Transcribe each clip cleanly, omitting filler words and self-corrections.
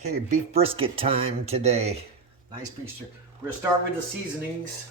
Okay, beef brisket time today. Nice beef. We're gonna start with the seasonings.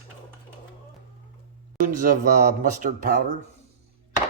Spoons of mustard powder. And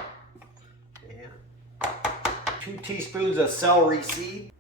2 teaspoons of celery seed.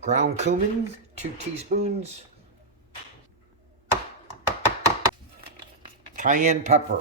Ground cumin, 2 teaspoons. Cayenne pepper,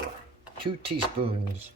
2 teaspoons.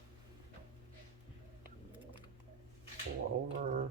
Pour over.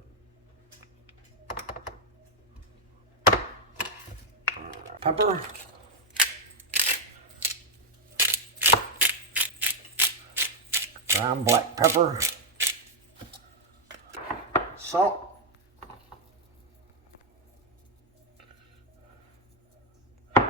Pepper. Ground black pepper. Salt.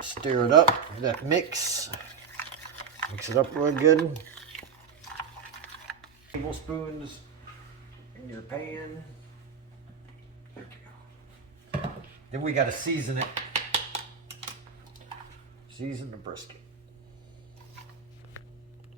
Stir it up, that mix. Mix it up real good. Tablespoons in your pan. Then we got to season it. Season the brisket.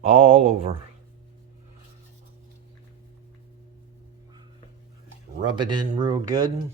All over. Rub it in real good.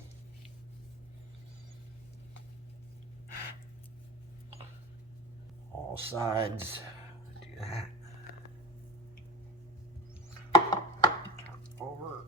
All sides. Do that. Over.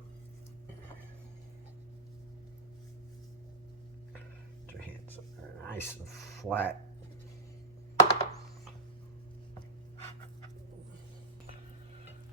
Put your hands up there nice and flat.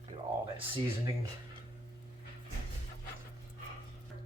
Get all that seasoning.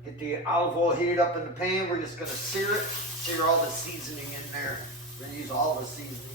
Get the olive oil heated up in the pan. We're just gonna sear it. Sear all the seasoning in there. We're gonna use all the seasoning.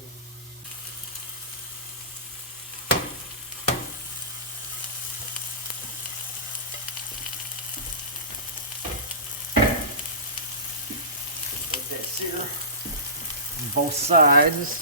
Let that sear on both sides.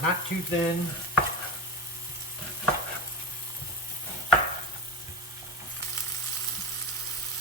Not too thin.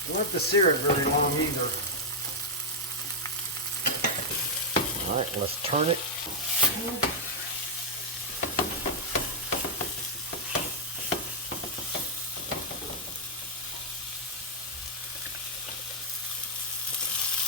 You don't have to sear it very long either. All right, let's turn it.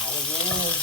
Olive oil.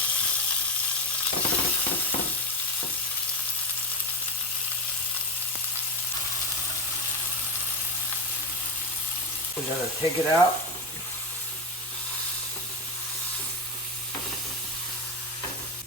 We're gonna take it out.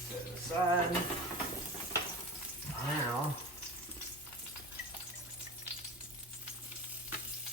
Set it aside. Now,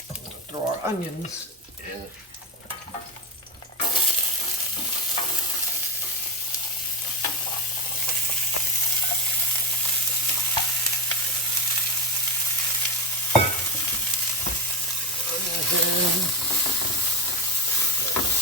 I'm gonna throw our onions in.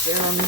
Serum.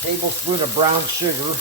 Tablespoon of brown sugar.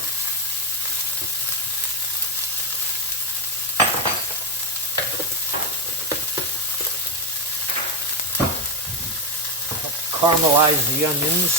Caramelize the onions.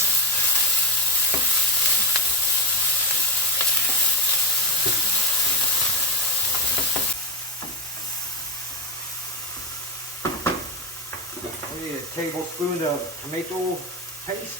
We need a tablespoon of tomato paste.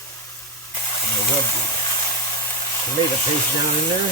I'm gonna rub the tomato paste down in there.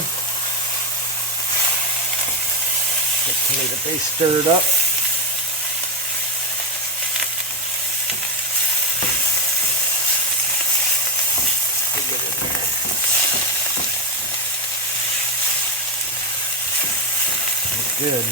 Get tomato paste stirred up. Get it in there. That's good.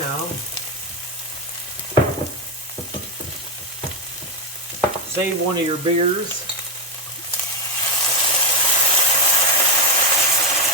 Now, save one of your beers.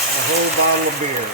A whole bottle of beer.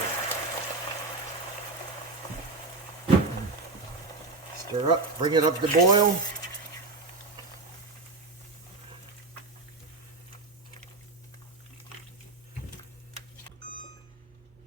Stir up, bring it up to boil.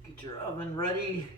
Get your oven ready.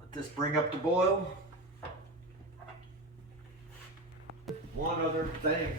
Let this bring up to boil. one other thing.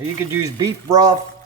You could use beef broth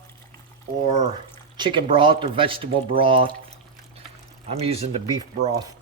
or chicken broth or vegetable broth. I'm using the beef broth.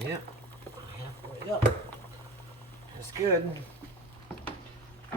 Yeah, halfway up. That's good.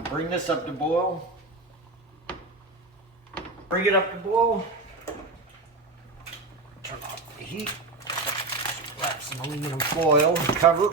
Bring this up to boil. Bring it up to boil. Turn off the heat. Wrap some aluminum foil and cover.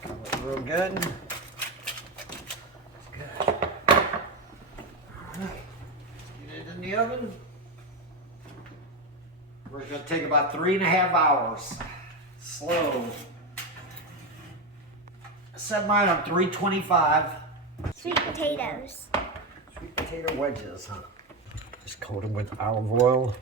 Cover it real good. That's good. Alright. Get it in the oven. We're going to take about 3.5 hours. Slow. I set mine on 325. Sweet potatoes. Sweet potato wedges, huh? Just coat them with olive oil.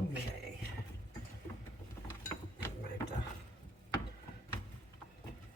Okay. Right,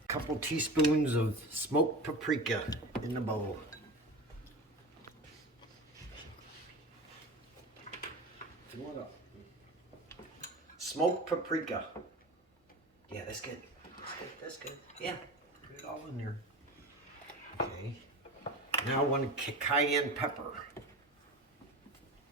couple teaspoons of smoked paprika in the bowl. Fill it up. Smoked paprika. Yeah, that's good. That's good. That's good. Yeah, put it all in there. Okay. Now 1 cayenne pepper.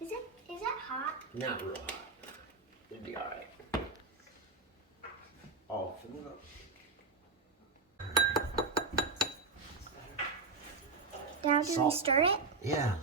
Is that hot? Not real hot. It'll be all right. Oh, fill it up. Now do we Salt. stir it? Yeah.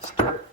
Stir it.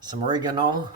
Some oregano.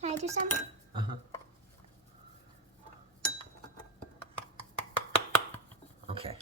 Can I do some? Uh-huh. Okay.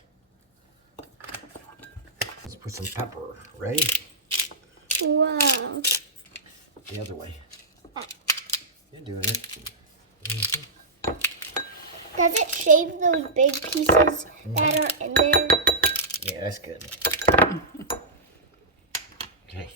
Let's put some pepper, right? Whoa. The other way. You're doing it. Does it shave those big pieces that are in there? Yeah, that's good. Okay.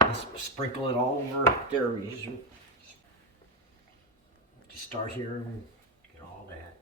Let's sprinkle it all over there. We usually just start here and get all that.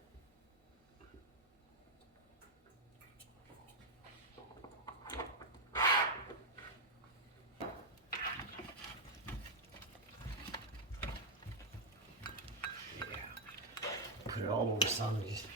Put it all over some. Just,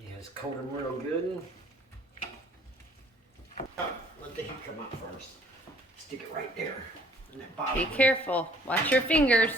yeah, it's coating real good. Let the heat come up first. Stick it right there. In that bottom Be one. careful. Watch your fingers.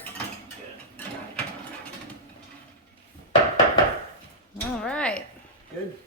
All right. Good?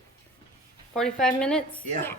45 minutes? Yeah.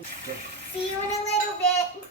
Okay. See you in a little bit.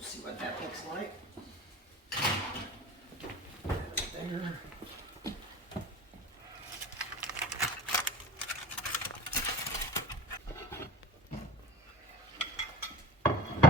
See what that looks like. There.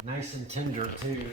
Nice and tender too.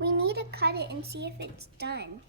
We need to cut it and see if it's done.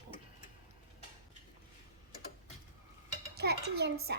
Cut the inside.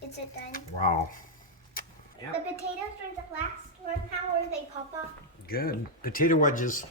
Is it done? Wow. The potatoes are the last one. How are they, Papa? Good. Potato wedges.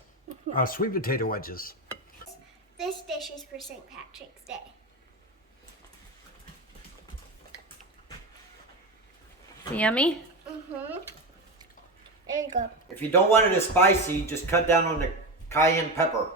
Sweet potato wedges. This dish is for St. Patrick's Day. Yummy? Mm-hmm. There you go. If you don't want it as spicy, just cut down on the cayenne pepper.